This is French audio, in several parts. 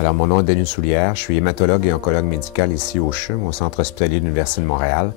Alors, mon nom est Denis Soulière, je suis hématologue et oncologue médical ici au CHUM, au Centre hospitalier de l'Université de Montréal.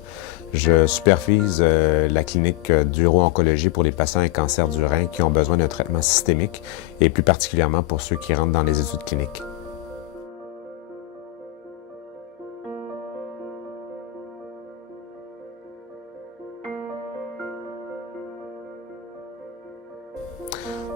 Je supervise la clinique d'uro-oncologie pour les patients avec cancer du rein qui ont besoin d'un traitement systémique et plus particulièrement pour ceux qui rentrent dans les études cliniques.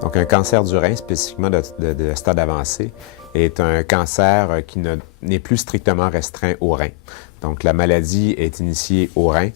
Donc, un cancer du rein, spécifiquement de stade avancé, est un cancer qui n'est plus strictement restreint au rein. Donc, la maladie est initiée au rein,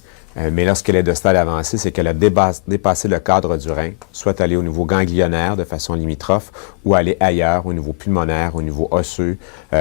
mais lorsqu'elle est de stade avancé, c'est qu'elle a dépassé le cadre du rein, soit aller au niveau ganglionnaire de façon limitrophe ou aller ailleurs, au niveau pulmonaire, au niveau osseux,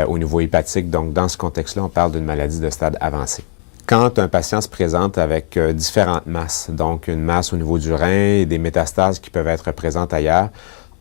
au niveau hépatique. Donc, dans ce contexte-là, on parle d'une maladie de stade avancé. Quand un patient se présente avec différentes masses, donc une masse au niveau du rein et des métastases qui peuvent être présentes ailleurs,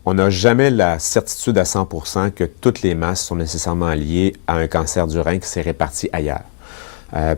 on n'a jamais la certitude à 100% que toutes les masses sont nécessairement liées à un cancer du rein qui s'est réparti ailleurs.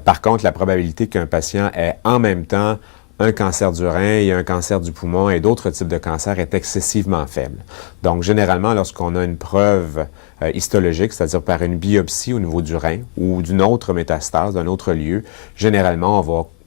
Par contre, la probabilité qu'un patient ait en même temps un cancer du rein et un cancer du poumon et d'autres types de cancers est excessivement faible. Donc, généralement, lorsqu'on a une preuve histologique, c'est-à-dire par une biopsie au niveau du rein ou d'une autre métastase, d'un autre lieu, généralement,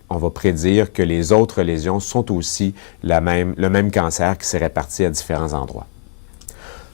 on va prédire que les autres lésions sont aussi le même cancer qui s'est réparti à différents endroits.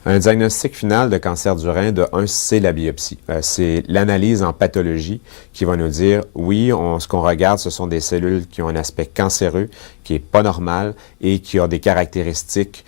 Un diagnostic final de cancer du rein, c'est la biopsie. C'est l'analyse en pathologie qui va nous dire, oui, ce qu'on regarde, ce sont des cellules qui ont un aspect cancéreux, qui n'est pas normal et qui ont des caractéristiques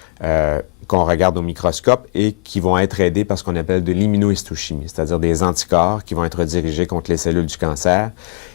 qu'on regarde au microscope et qui vont être aidées par ce qu'on appelle de l'immunohistochimie, c'est-à-dire des anticorps qui vont être dirigés contre les cellules du cancer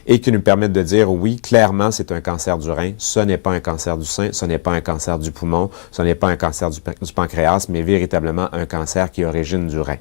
et qui nous permettent de dire, oui, clairement, c'est un cancer du rein, ce n'est pas un cancer du sein, ce n'est pas un cancer du poumon, ce n'est pas un cancer du pancréas, mais véritablement un cancer qui est origine du rein.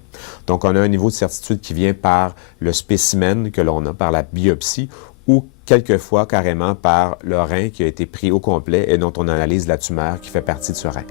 Donc, on a un niveau de certitude qui vient par le spécimen que l'on a, par la biopsie, ou quelquefois carrément par le rein qui a été pris au complet et dont on analyse la tumeur qui fait partie de ce rein.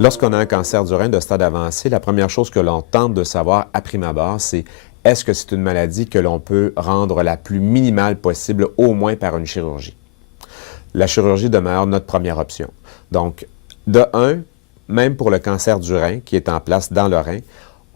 Lorsqu'on a un cancer du rein de stade avancé, la première chose que l'on tente de savoir à prime abord, c'est est-ce que c'est une maladie que l'on peut rendre la plus minimale possible, au moins par une chirurgie? La chirurgie demeure notre première option. Donc, de un, même pour le cancer du rein qui est en place dans le rein,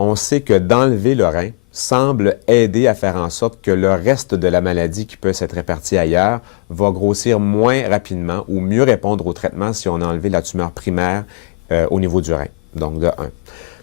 on sait que d'enlever le rein semble aider à faire en sorte que le reste de la maladie qui peut s'être répartie ailleurs va grossir moins rapidement ou mieux répondre au traitement si on a enlevé la tumeur primaire au niveau du rein, donc de 1.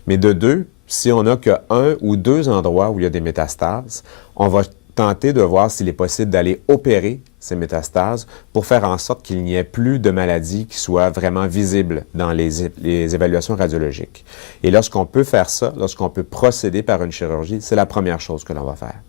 Mais de 2, si on n'a qu'un ou deux endroits où il y a des métastases, on va tenter de voir s'il est possible d'aller opérer ces métastases pour faire en sorte qu'il n'y ait plus de maladies qui soient vraiment visibles dans les évaluations radiologiques. Et lorsqu'on peut faire ça, lorsqu'on peut procéder par une chirurgie, c'est la première chose que l'on va faire.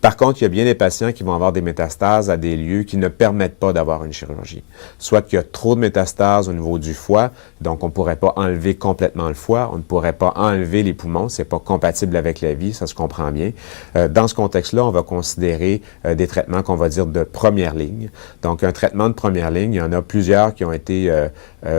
Par contre, il y a bien des patients qui vont avoir des métastases à des lieux qui ne permettent pas d'avoir une chirurgie. Soit qu'il y a trop de métastases au niveau du foie, donc on ne pourrait pas enlever complètement le foie, on ne pourrait pas enlever les poumons, ce n'est pas compatible avec la vie, ça se comprend bien. Dans ce contexte-là, on va considérer des traitements qu'on va dire de première ligne. Donc, un traitement de première ligne, il y en a plusieurs qui ont été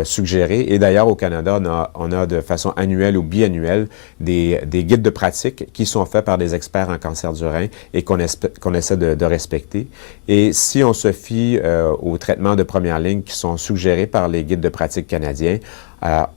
suggérés. Et d'ailleurs, au Canada, on a de façon annuelle ou biannuelle des guides de pratique qui sont faits par des experts en cancer du rein et qu'on essaie de respecter. Et si on se fie aux traitements de première ligne qui sont suggérés par les guides de pratique canadiens,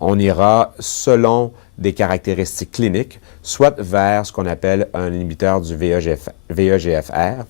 on ira selon des caractéristiques cliniques, soit vers ce qu'on appelle un inhibiteur du VEGFR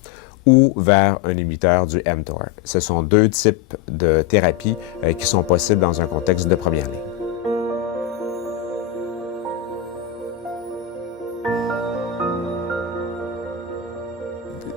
ou vers un inhibiteur du mTOR. Ce sont deux types de thérapies qui sont possibles dans un contexte de première ligne.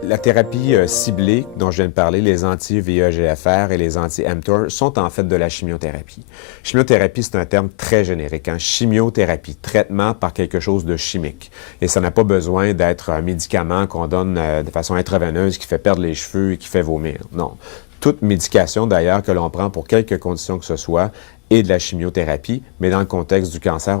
La thérapie ciblée dont je viens de parler, les anti-VEGFR et les anti-mTOR, sont en fait de la chimiothérapie. Chimiothérapie, c'est un terme très générique. Chimiothérapie, traitement par quelque chose de chimique. Et ça n'a pas besoin d'être un médicament qu'on donne de façon intraveineuse qui fait perdre les cheveux et qui fait vomir. Non. Toute médication, d'ailleurs, que l'on prend pour quelque condition que ce soit, est de la chimiothérapie, mais dans le contexte du cancer,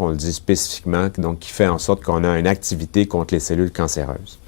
on le dit spécifiquement, donc qui fait en sorte qu'on a une activité contre les cellules cancéreuses.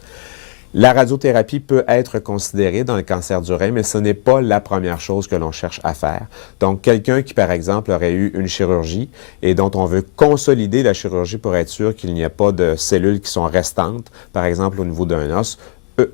La radiothérapie peut être considérée dans le cancer du rein, mais ce n'est pas la première chose que l'on cherche à faire. Donc, quelqu'un qui, par exemple, aurait eu une chirurgie et dont on veut consolider la chirurgie pour être sûr qu'il n'y a pas de cellules qui sont restantes, par exemple au niveau d'un os,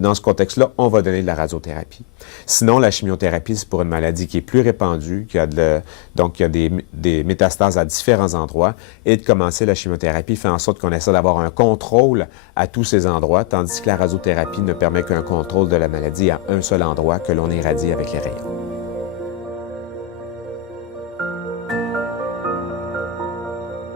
dans ce contexte-là, on va donner de la radiothérapie. Sinon, la chimiothérapie, c'est pour une maladie qui est plus répandue, qui a des métastases à différents endroits, et de commencer la chimiothérapie fait en sorte qu'on essaie d'avoir un contrôle à tous ces endroits, tandis que la radiothérapie ne permet qu'un contrôle de la maladie à un seul endroit que l'on irradie avec les rayons.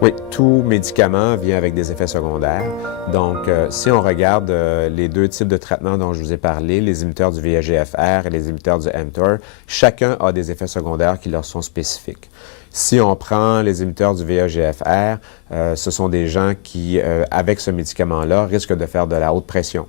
Oui, tout médicament vient avec des effets secondaires. Donc, si on regarde les deux types de traitements dont je vous ai parlé, les inhibiteurs du VEGFR et les inhibiteurs du mTOR, chacun a des effets secondaires qui leur sont spécifiques. Si on prend les inhibiteurs du VEGFR, ce sont des gens qui, avec ce médicament-là, risquent de faire de la haute pression,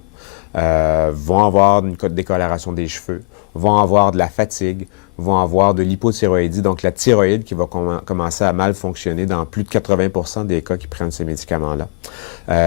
vont avoir une décoloration des cheveux, vont avoir de la fatigue, vont avoir de l'hypothyroïdie, donc la thyroïde qui va commencer à mal fonctionner dans plus de 80% des cas qui prennent ces médicaments-là.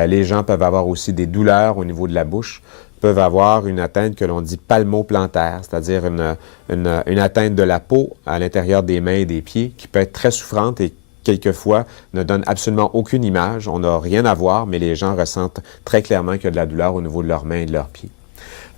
Les gens peuvent avoir aussi des douleurs au niveau de la bouche, peuvent avoir une atteinte que l'on dit palmoplantaire, c'est-à-dire une atteinte de la peau à l'intérieur des mains et des pieds qui peut être très souffrante et quelquefois ne donne absolument aucune image. On n'a rien à voir, mais les gens ressentent très clairement qu'il y a de la douleur au niveau de leurs mains et de leurs pieds.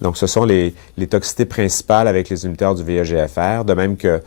Donc, ce sont les toxicités principales avec les inhibiteurs du VEGFR, de même que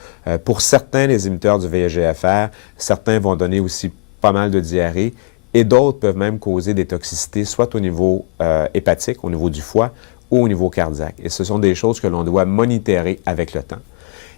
pour certains, les inhibiteurs du VEGFR, certains vont donner aussi pas mal de diarrhée et d'autres peuvent même causer des toxicités, soit au niveau hépatique, au niveau du foie, ou au niveau cardiaque. Et ce sont des choses que l'on doit monitorer avec le temps.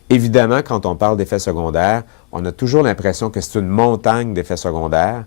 Évidemment, quand on parle d'effets secondaires, on a toujours l'impression que c'est une montagne d'effets secondaires.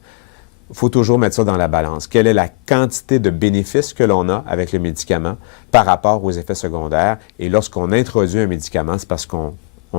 Il faut toujours mettre ça dans la balance. Quelle est la quantité de bénéfices que l'on a avec le médicament par rapport aux effets secondaires? Et lorsqu'on introduit un médicament, c'est parce qu'on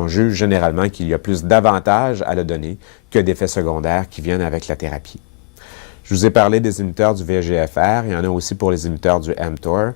juge généralement qu'il y a plus d'avantages à le donner que d'effets secondaires qui viennent avec la thérapie. Je vous ai parlé des inhibiteurs du VEGFR, il y en a aussi pour les inhibiteurs du mTOR.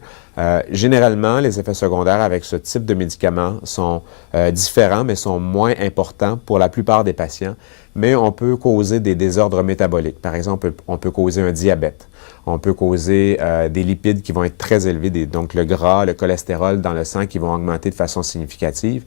Généralement, les effets secondaires avec ce type de médicaments sont différents, mais sont moins importants pour la plupart des patients. Mais on peut causer des désordres métaboliques. Par exemple, on peut causer un diabète. On peut causer des lipides qui vont être très élevés, donc le gras, le cholestérol dans le sang qui vont augmenter de façon significative.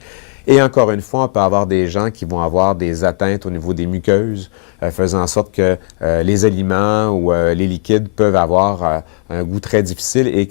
Et encore une fois, on peut avoir des gens qui vont avoir des atteintes au niveau des muqueuses, faisant en sorte que les aliments ou les liquides peuvent avoir un goût très difficile et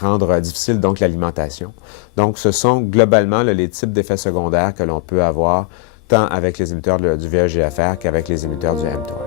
rendre difficile donc l'alimentation. Donc, ce sont globalement les types d'effets secondaires que l'on peut avoir tant avec les inhibiteurs du VEGFR qu'avec les inhibiteurs du mTOR.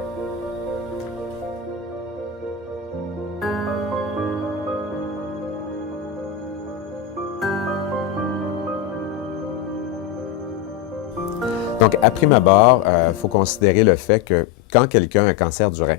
Donc, à prime abord, il faut considérer le fait que quand quelqu'un a un cancer du rein,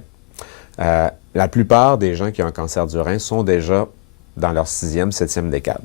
la plupart des gens qui ont un cancer du rein sont déjà dans leur 6e, 7e décade.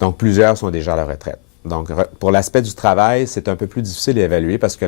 Donc, plusieurs sont déjà à la retraite. Donc, pour l'aspect du travail, c'est un peu plus difficile à évaluer parce que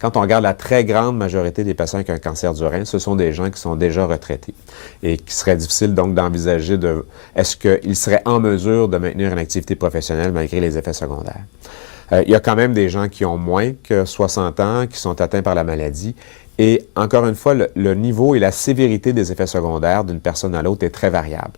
quand on regarde la très grande majorité des patients qui ont un cancer du rein, ce sont des gens qui sont déjà retraités et qui serait difficile donc d'envisager est-ce qu'ils seraient en mesure de maintenir une activité professionnelle malgré les effets secondaires. Il y a quand même des gens qui ont moins que 60 ans, qui sont atteints par la maladie. Et encore une fois, le niveau et la sévérité des effets secondaires d'une personne à l'autre est très variable.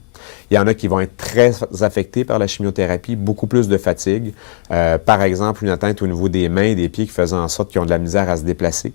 Il y en a qui vont être très affectés par la chimiothérapie, beaucoup plus de fatigue. Par exemple, une atteinte au niveau des mains et des pieds qui faisant en sorte qu'ils ont de la misère à se déplacer.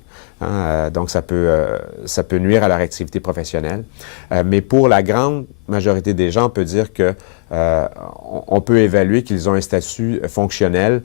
Donc, ça peut nuire à leur activité professionnelle. Mais pour la grande majorité des gens, on peut dire que on peut évaluer qu'ils ont un statut fonctionnel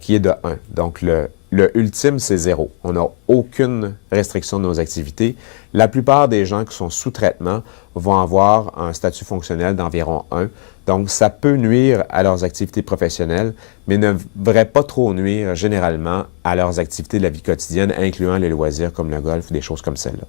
qui est de 1. Donc, le ultime, c'est 0. On n'a aucune restriction de nos activités. La plupart des gens qui sont sous traitement vont avoir un statut fonctionnel d'environ 1. Donc, ça peut nuire à leurs activités professionnelles, mais ne devrait pas trop nuire généralement à leurs activités de la vie quotidienne, incluant les loisirs comme le golf, des choses comme celle-là.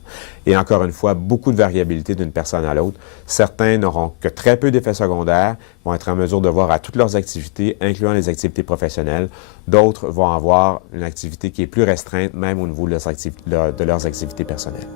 Et encore une fois, beaucoup de variabilité d'une personne à l'autre. Certains n'auront que très peu d'effets secondaires, vont être en mesure de voir à toutes leurs activités, incluant les activités professionnelles. D'autres vont avoir une activité qui est plus restreinte, même au niveau de leurs activités personnelles.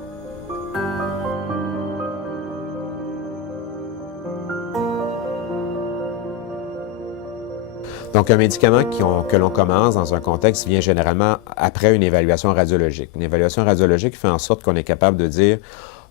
Donc, un médicament que l'on commence dans un contexte vient généralement après une évaluation radiologique. Une évaluation radiologique fait en sorte qu'on est capable de dire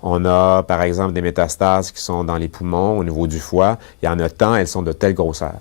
on a, par exemple, des métastases qui sont dans les poumons, au niveau du foie. Il y en a tant, elles sont de telle grosseur.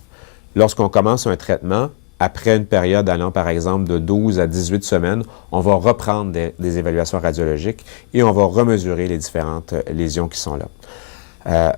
Lorsqu'on commence un traitement, après une période allant par exemple de 12 à 18 semaines, on va reprendre des évaluations radiologiques et on va remesurer les différentes lésions qui sont là.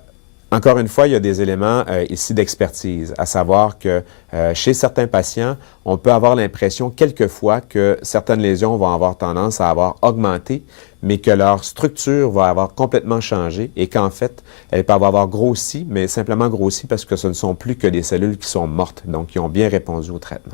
Encore une fois, il y a des éléments ici d'expertise, à savoir que chez certains patients, on peut avoir l'impression quelquefois que certaines lésions vont avoir tendance à avoir augmenté, mais que leur structure va avoir complètement changé et qu'en fait, elles peuvent avoir grossi, mais simplement grossi parce que ce ne sont plus que des cellules qui sont mortes, donc qui ont bien répondu au traitement.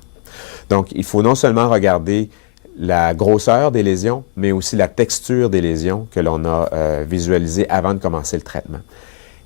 Donc, il faut non seulement regarder la grosseur des lésions, mais aussi la texture des lésions que l'on a visualisées avant de commencer le traitement.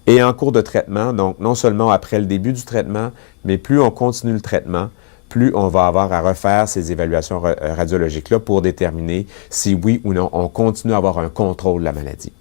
Et en cours de traitement, donc non seulement après le début du traitement, mais plus on continue le traitement, plus on va avoir à refaire ces évaluations radiologiques-là pour déterminer si oui ou non on continue à avoir un contrôle de la maladie.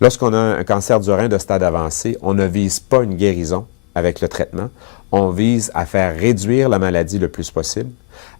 Lorsqu'on a un cancer du rein de stade avancé, on ne vise pas une guérison avec le traitement, on vise à faire réduire la maladie le plus possible,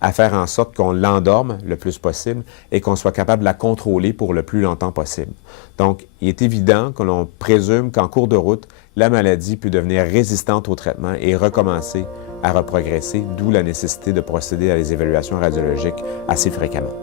à faire en sorte qu'on l'endorme le plus possible et qu'on soit capable de la contrôler pour le plus longtemps possible. Donc, il est évident que l'on présume qu'en cours de route, la maladie peut devenir résistante au traitement et recommencer à reprogresser, d'où la nécessité de procéder à des évaluations radiologiques assez fréquemment.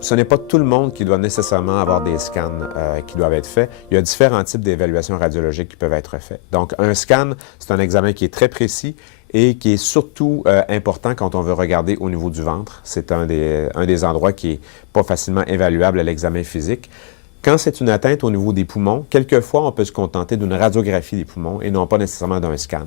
Ce n'est pas tout le monde qui doit nécessairement avoir des scans qui doivent être faits. Il y a différents types d'évaluations radiologiques qui peuvent être faits. Donc, un scan, c'est un examen qui est très précis et qui est surtout important quand on veut regarder au niveau du ventre. C'est un des endroits qui n'est pas facilement évaluable à l'examen physique. Quand c'est une atteinte au niveau des poumons, quelquefois, on peut se contenter d'une radiographie des poumons et non pas nécessairement d'un scan.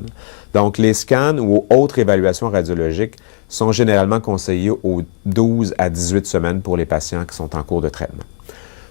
Donc, les scans ou autres évaluations radiologiques sont généralement conseillés aux 12 à 18 semaines pour les patients qui sont en cours de traitement.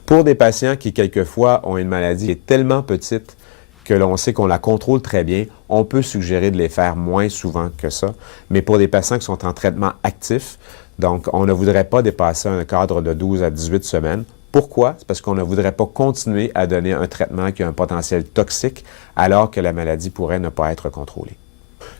Pour des patients qui, quelquefois, ont une maladie qui est tellement petite que l'on sait qu'on la contrôle très bien, on peut suggérer de les faire moins souvent que ça. Mais pour des patients qui sont en traitement actif, donc on ne voudrait pas dépasser un cadre de 12 à 18 semaines. Pourquoi? C'est parce qu'on ne voudrait pas continuer à donner un traitement qui a un potentiel toxique alors que la maladie pourrait ne pas être contrôlée.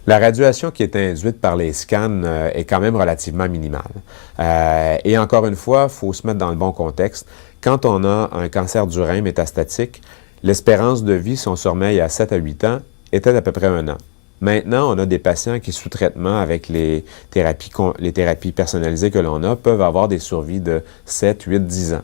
La radiation qui est induite par les scans est quand même relativement minimale. Et encore une fois, il faut se mettre dans le bon contexte. Quand on a un cancer du rein métastatique, l'espérance de vie, si on se remet il y a 7 à 8 ans, était d'à peu près 1 an. Maintenant, on a des patients qui, sous traitement avec les thérapies personnalisées que l'on a, peuvent avoir des survies de 7, 8, 10 ans.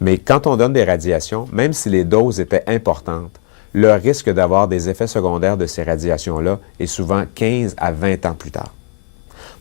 Mais quand on donne des radiations, même si les doses étaient importantes, le risque d'avoir des effets secondaires de ces radiations-là est souvent 15 à 20 ans plus tard.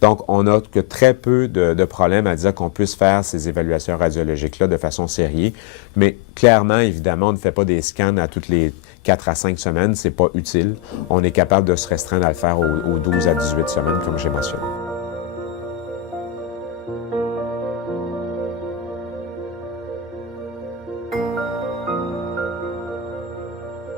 Donc, on n'a que très peu de problèmes à dire qu'on puisse faire ces évaluations radiologiques-là de façon sérieuse. Mais clairement, évidemment, on ne fait pas des scans à toutes les 4 à 5 semaines. Ce n'est pas utile. On est capable de se restreindre à le faire aux 12 à 18 semaines, comme j'ai mentionné.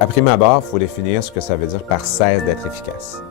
À prime abord, il faut définir ce que ça veut dire par cesse d'être efficace.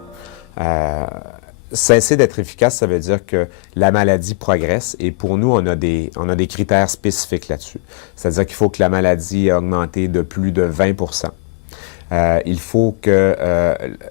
Cesser d'être efficace, ça veut dire que la maladie progresse et pour nous, on a des critères spécifiques là-dessus. C'est-à-dire qu'il faut que la maladie ait augmenté de plus de 20 il faut que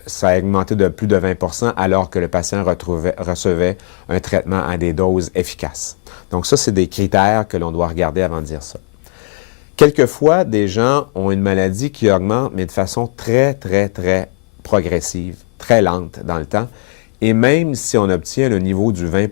ça ait augmenté de plus de 20 alors que le patient recevait un traitement à des doses efficaces. Donc ça, c'est des critères que l'on doit regarder avant de dire ça. Quelquefois, des gens ont une maladie qui augmente, mais de façon très, très, très progressive, très lente dans le temps. Et même si on obtient le niveau du 20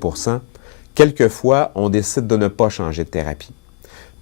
quelquefois, on décide de ne pas changer de thérapie.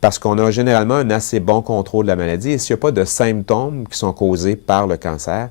Parce qu'on a généralement un assez bon contrôle de la maladie. Et s'il n'y a pas de symptômes qui sont causés par le cancer,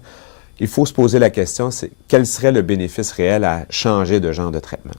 il faut se poser la question, c'est quel serait le bénéfice réel à changer de genre de traitement?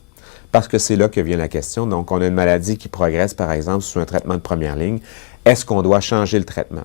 Parce que c'est là que vient la question. Donc, on a une maladie qui progresse, par exemple, sous un traitement de première ligne. Est-ce qu'on doit changer le traitement?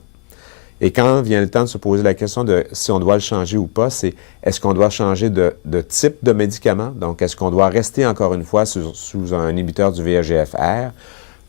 Et quand vient le temps de se poser la question de si on doit le changer ou pas, c'est est-ce qu'on doit changer de type de médicament? Donc, est-ce qu'on doit rester encore une fois sous un inhibiteur du VEGFR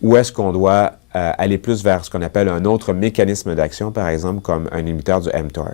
ou est-ce qu'on doit aller plus vers ce qu'on appelle un autre mécanisme d'action, par exemple, comme un inhibiteur du mTOR?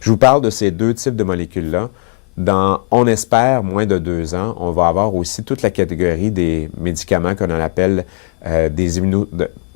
Je vous parle de ces deux types de molécules-là. Dans, on espère, moins de 2 ans, on va avoir aussi toute la catégorie des médicaments qu'on appelle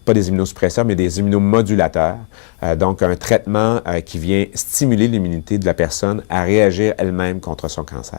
pas des immunosuppresseurs, mais des immunomodulateurs. Donc, un traitement qui vient stimuler l'immunité de la personne à réagir elle-même contre son cancer.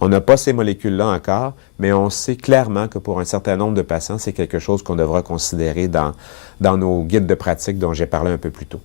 On n'a pas ces molécules-là encore, mais on sait clairement que pour un certain nombre de patients, c'est quelque chose qu'on devra considérer dans nos guides de pratique dont j'ai parlé un peu plus tôt.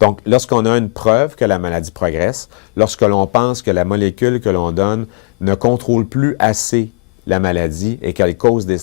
Donc, lorsqu'on a une preuve que la maladie progresse, lorsque l'on pense que la molécule que l'on donne ne contrôle plus assez la maladie et que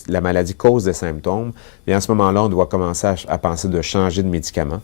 la maladie cause des symptômes, bien à ce moment-là, on doit commencer à penser de changer de médicament.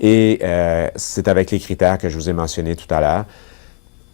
Et c'est avec les critères que je vous ai mentionnés tout à l'heure.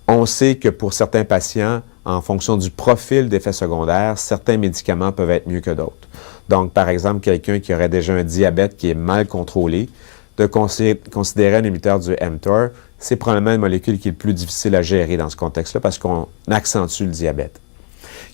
On sait que pour certains patients, en fonction du profil d'effets secondaires, certains médicaments peuvent être mieux que d'autres. Donc, par exemple, quelqu'un qui aurait déjà un diabète qui est mal contrôlé, de considérer un inhibiteur du mTOR, c'est probablement une molécule qui est le plus difficile à gérer dans ce contexte-là parce qu'on accentue le diabète.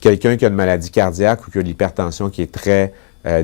Quelqu'un qui a une maladie cardiaque ou qui a de l'hypertension qui est très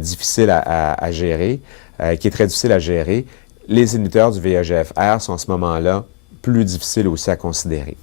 difficile à gérer, les inhibiteurs du VEGF-R sont à ce moment-là plus difficiles aussi à considérer.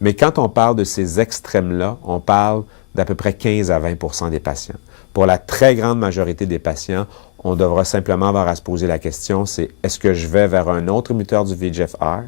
Mais quand on parle de ces extrêmes-là, on parle d'à peu près 15 à 20 des patients. Pour la très grande majorité des patients, on devra simplement avoir à se poser la question, c'est est-ce que je vais vers un autre inhibiteur du VEGF-R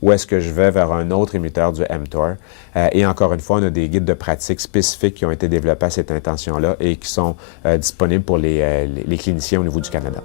ou est-ce que je vais vers un autre inhibiteur du mTOR? Et encore une fois, on a des guides de pratique spécifiques qui ont été développés à cette intention-là et qui sont disponibles pour les cliniciens au niveau du Canada.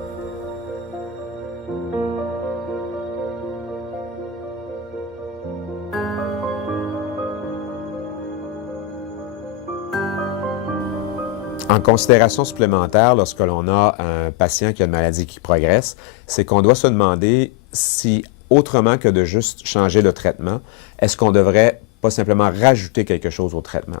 En considération supplémentaire, lorsque l'on a un patient qui a une maladie qui progresse, c'est qu'on doit se demander si, autrement que de juste changer le traitement, est-ce qu'on devrait pas simplement rajouter quelque chose au traitement?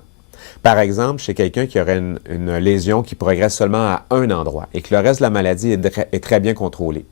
Par exemple, chez quelqu'un qui aurait une lésion qui progresse seulement à un endroit et que le reste de la maladie est très bien contrôlé,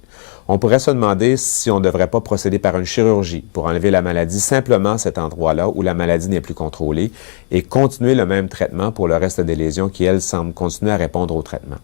on pourrait se demander si on ne devrait pas procéder par une chirurgie pour enlever la maladie simplement à cet endroit-là où la maladie n'est plus contrôlée et continuer le même traitement pour le reste des lésions qui, elles, semblent continuer à répondre au traitement.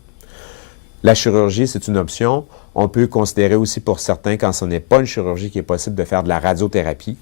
La chirurgie, c'est une option. On peut considérer aussi pour certains, quand ce n'est pas une chirurgie, qu'il est possible de faire de la radiothérapie.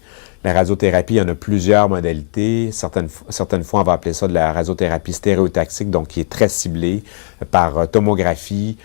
La radiothérapie, il y en a plusieurs modalités. Certaines fois, on va appeler ça de la radiothérapie stéréotactique, donc qui est très ciblée par tomographie,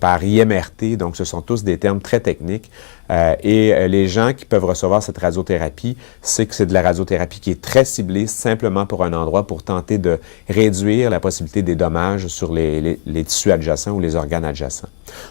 par IMRT. Donc, ce sont tous des termes très techniques. Et les gens qui peuvent recevoir cette radiothérapie, c'est que c'est de la radiothérapie qui est très ciblée simplement pour un endroit pour tenter de réduire la possibilité des dommages sur les tissus adjacents ou les organes adjacents.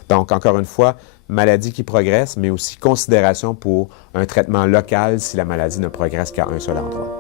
Donc, encore une fois, maladie qui progresse, mais aussi considération pour un traitement local si la maladie ne progresse qu'à un seul endroit.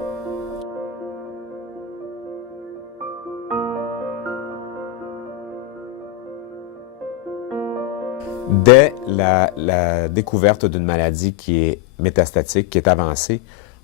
Dès la découverte d'une maladie qui est métastatique, qui est avancée,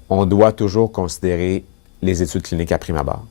on doit toujours considérer les études cliniques à prime abord.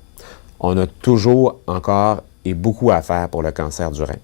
On a toujours encore et beaucoup à faire pour le cancer du rein.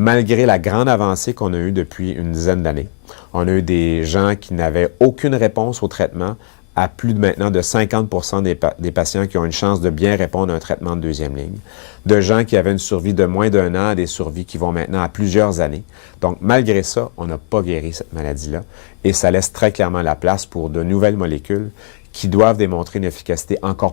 Malgré la grande avancée qu'on a eue depuis une dizaine d'années, on a eu des gens qui n'avaient aucune réponse au traitement à plus de maintenant de 50 des patients qui ont une chance de bien répondre à un traitement de deuxième ligne, de gens qui avaient une survie de moins d'1 an à des survies qui vont maintenant à plusieurs années. Donc, malgré ça, on n'a pas guéri cette maladie-là et ça laisse très clairement la place pour de nouvelles molécules qui doivent démontrer une efficacité encore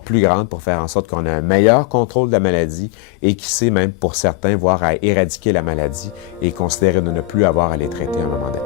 plus grande pour faire en sorte qu'on ait un meilleur contrôle de la maladie et qui sait même pour certains voir à éradiquer la maladie et considérer de ne plus avoir à les traiter à un moment donné.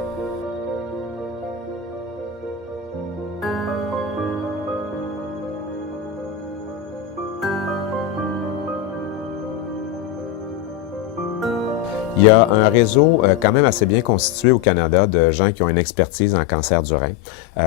Il y a un réseau quand même assez bien constitué au Canada de gens qui ont une expertise en cancer du rein.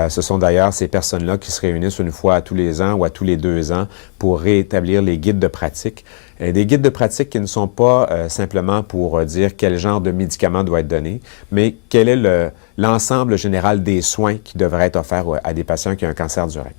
Ce sont d'ailleurs ces personnes-là qui se réunissent une fois à tous les ans ou à tous les 2 ans pour réétablir les guides de pratique. Des guides de pratique qui ne sont pas simplement pour dire quel genre de médicament doit être donné, mais quel est l'ensemble général des soins qui devraient être offerts à des patients qui ont un cancer du rein.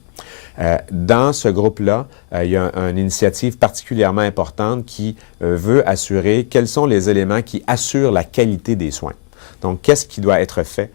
Dans ce groupe-là, il y a une initiative particulièrement importante qui veut assurer quels sont les éléments qui assurent la qualité des soins. Donc, qu'est-ce qui doit être fait?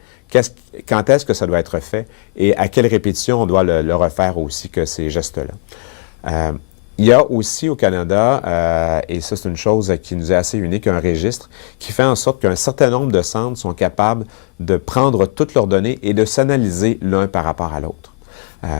Quand est-ce que ça doit être fait? Et à quelle répétition on doit le refaire aussi que ces gestes-là? Il y a aussi au Canada, et ça c'est une chose qui nous est assez unique, un registre qui fait en sorte qu'un certain nombre de centres sont capables de prendre toutes leurs données et de s'analyser l'un par rapport à l'autre.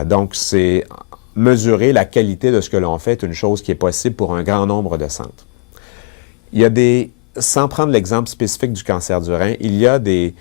Donc, c'est mesurer la qualité de ce que l'on fait est une chose qui est possible pour un grand nombre de centres. Il y a sans prendre l'exemple spécifique du cancer du rein, il y a des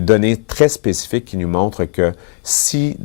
données très spécifiques qui nous montrent que si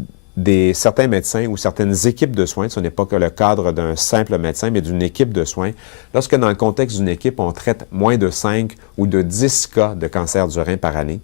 certains médecins ou certaines équipes de soins, ce n'est pas que le cadre d'un simple médecin, mais d'une équipe de soins, lorsque dans le contexte d'une équipe, on traite moins de 5 ou de 10 cas de cancer du rein par année,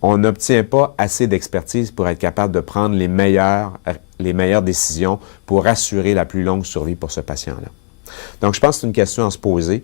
on n'obtient pas assez d'expertise pour être capable de prendre les meilleures décisions pour assurer la plus longue survie pour ce patient-là. Donc, je pense que c'est une question à se poser.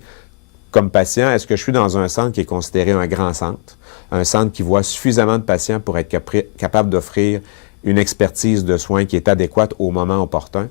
Comme patient, est-ce que je suis dans un centre qui est considéré un grand centre, un centre qui voit suffisamment de patients pour être capable d'offrir une expertise de soins qui est adéquate au moment opportun?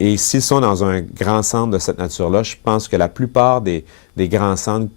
Et s'ils sont dans un grand centre de cette nature-là, je pense que la plupart des grands centres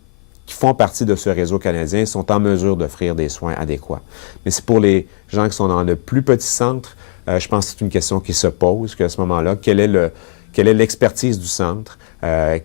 qui font partie de ce réseau canadien sont en mesure d'offrir des soins adéquats. Mais c'est pour les gens qui sont dans le plus petit centre, je pense que c'est une question qui se pose, qu'à ce moment-là, quelle est l'expertise du centre?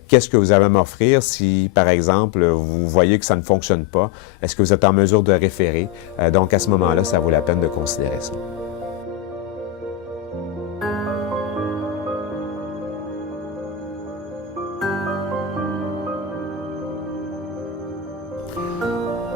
Qu'est-ce que vous avez à m'offrir si, par exemple, vous voyez que ça ne fonctionne pas? Est-ce que vous êtes en mesure de référer? Donc, à ce moment-là, ça vaut la peine de considérer ça.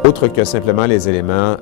Autre que simplement les éléments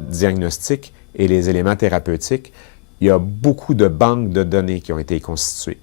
diagnostiques et les éléments thérapeutiques, il y a beaucoup de banques de données qui ont été constituées.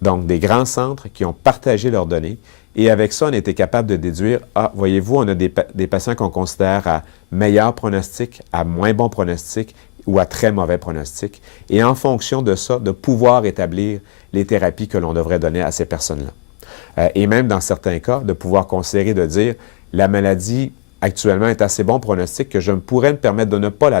Donc, des grands centres qui ont partagé leurs données. Et avec ça, on était capable de déduire, voyez-vous, on a des patients qu'on considère à meilleur pronostic, à moins bon pronostic ou à très mauvais pronostic. Et en fonction de ça, de pouvoir établir les thérapies que l'on devrait donner à ces personnes-là. Et même dans certains cas, de pouvoir considérer de dire, la maladie actuellement est assez bon pronostic que je pourrais me permettre de ne pas la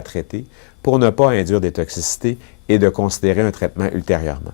traiter pour ne pas induire des toxicités et de considérer un traitement ultérieurement.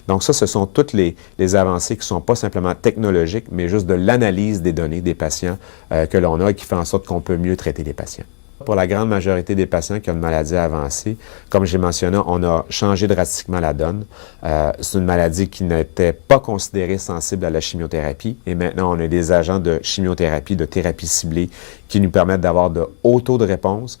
Donc ça, ce sont toutes les avancées qui ne sont pas simplement technologiques, mais juste de l'analyse des données des patients que l'on a et qui fait en sorte qu'on peut mieux traiter les patients. Pour la grande majorité des patients qui ont une maladie avancée, comme j'ai mentionné, on a changé drastiquement la donne. C'est une maladie qui n'était pas considérée sensible à la chimiothérapie et maintenant on a des agents de chimiothérapie, de thérapie ciblée qui nous permettent d'avoir de hauts taux de réponse,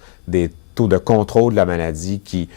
des taux de contrôle de la maladie qui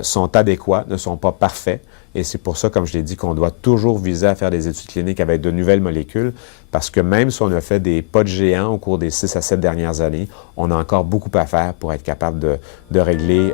sont adéquats, ne sont pas parfaits. Et c'est pour ça, comme je l'ai dit, qu'on doit toujours viser à faire des études cliniques avec de nouvelles molécules, parce que même si on a fait des pas de géant au cours des 6 à 7 dernières années, on a encore beaucoup à faire pour être capable de régler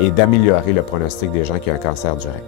et d'améliorer le pronostic des gens qui ont un cancer du rein.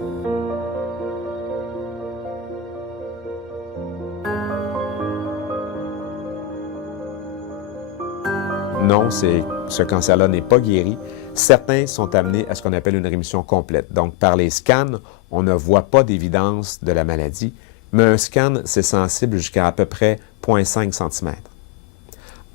Non, ce cancer-là n'est pas guéri. Certains sont amenés à ce qu'on appelle une rémission complète. Donc, par les scans, on ne voit pas d'évidence de la maladie, mais un scan, c'est sensible jusqu'à à peu près 0,5 cm.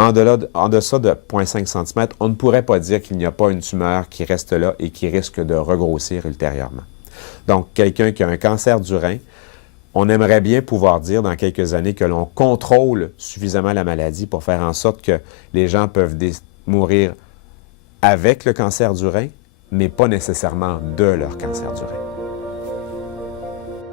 En deçà de 0,5 cm, on ne pourrait pas dire qu'il n'y a pas une tumeur qui reste là et qui risque de regrossir ultérieurement. Donc, quelqu'un qui a un cancer du rein, on aimerait bien pouvoir dire dans quelques années que l'on contrôle suffisamment la maladie pour faire en sorte que les gens peuvent mourir avec le cancer du rein, mais pas nécessairement de leur cancer du rein.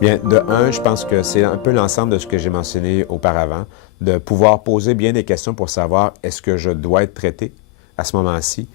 Bien, de un, je pense que c'est un peu l'ensemble de ce que j'ai mentionné auparavant, de pouvoir poser bien des questions pour savoir est-ce que je dois être traité à ce moment-ci,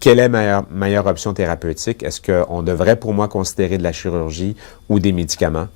quelle est ma meilleure option thérapeutique, est-ce qu'on devrait pour moi considérer de la chirurgie ou des médicaments,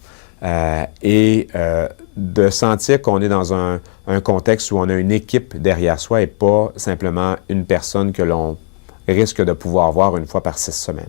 de sentir qu'on est dans un contexte où on a une équipe derrière soi et pas simplement une personne que l'on risque de pouvoir voir une fois par 6 semaines.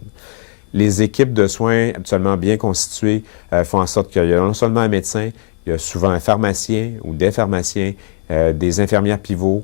Les équipes de soins absolument bien constituées font en sorte qu'il y a non seulement un médecin, il y a souvent un pharmacien ou des pharmaciens, des infirmières pivots,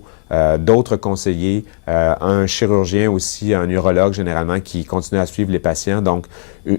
d'autres conseillers, un chirurgien aussi, un urologue généralement qui continue à suivre les patients. Donc,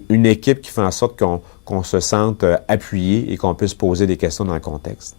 une équipe qui fait en sorte qu'on se sente appuyé et qu'on puisse poser des questions dans le contexte.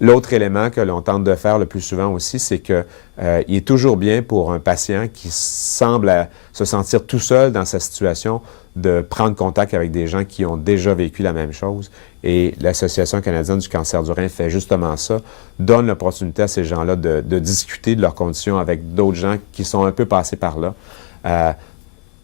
L'autre élément que l'on tente de faire le plus souvent aussi, c'est qu'il est toujours bien pour un patient qui semble se sentir tout seul dans sa situation de prendre contact avec des gens qui ont déjà vécu la même chose. Et l'Association canadienne du cancer du rein fait justement ça, donne l'opportunité à ces gens-là de discuter de leurs conditions avec d'autres gens qui sont un peu passés par là.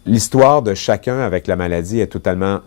L'histoire de chacun avec la maladie est totalement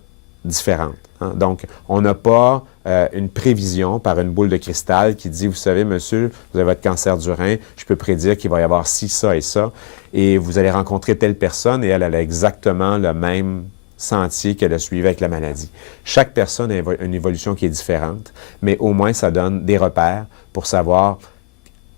différente. Hein? Donc, on n'a pas une prévision par une boule de cristal qui dit, vous savez, monsieur, vous avez votre cancer du rein, je peux prédire qu'il va y avoir ci, ça et ça, et vous allez rencontrer telle personne et elle a exactement le même sentier qu'elle a suivi avec la maladie. Chaque personne a une évolution qui est différente, mais au moins ça donne des repères pour savoir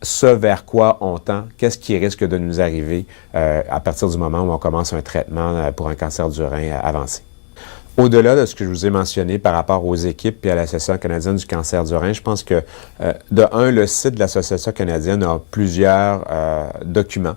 ce vers quoi on tend, qu'est-ce qui risque de nous arriver à partir du moment où on commence un traitement pour un cancer du rein avancé. Au-delà de ce que je vous ai mentionné par rapport aux équipes et à l'Association canadienne du cancer du rein, je pense que, de un, le site de l'Association canadienne a plusieurs documents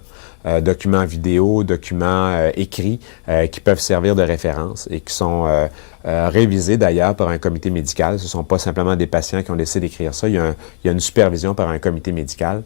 vidéo, documents écrits qui peuvent servir de référence et qui sont révisés d'ailleurs par un comité médical. Ce ne sont pas simplement des patients qui ont décidé d'écrire ça, il y a une supervision par un comité médical.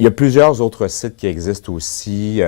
Il y a plusieurs autres sites qui existent aussi,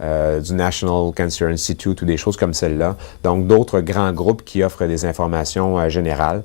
du National Cancer Institute ou des choses comme celle-là, donc d'autres grands groupes qui offrent des informations générales.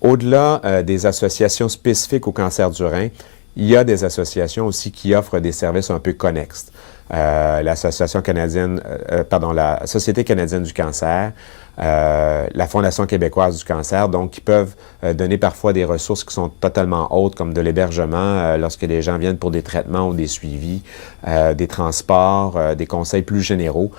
Au-delà des associations spécifiques au cancer du rein, il y a des associations aussi qui offrent des services un peu connexes. L'Association canadienne, la Société canadienne du cancer, la Fondation québécoise du cancer, donc qui peuvent donner parfois des ressources qui sont totalement autres, comme de l'hébergement lorsque les gens viennent pour des traitements ou des suivis, des transports, des conseils plus généraux.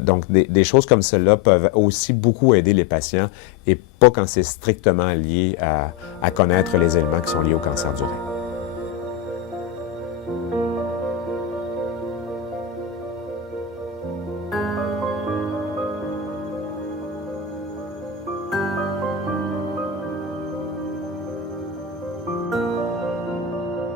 Donc, des choses comme cela peuvent aussi beaucoup aider les patients et pas quand c'est strictement lié à connaître les éléments qui sont liés au cancer du rein.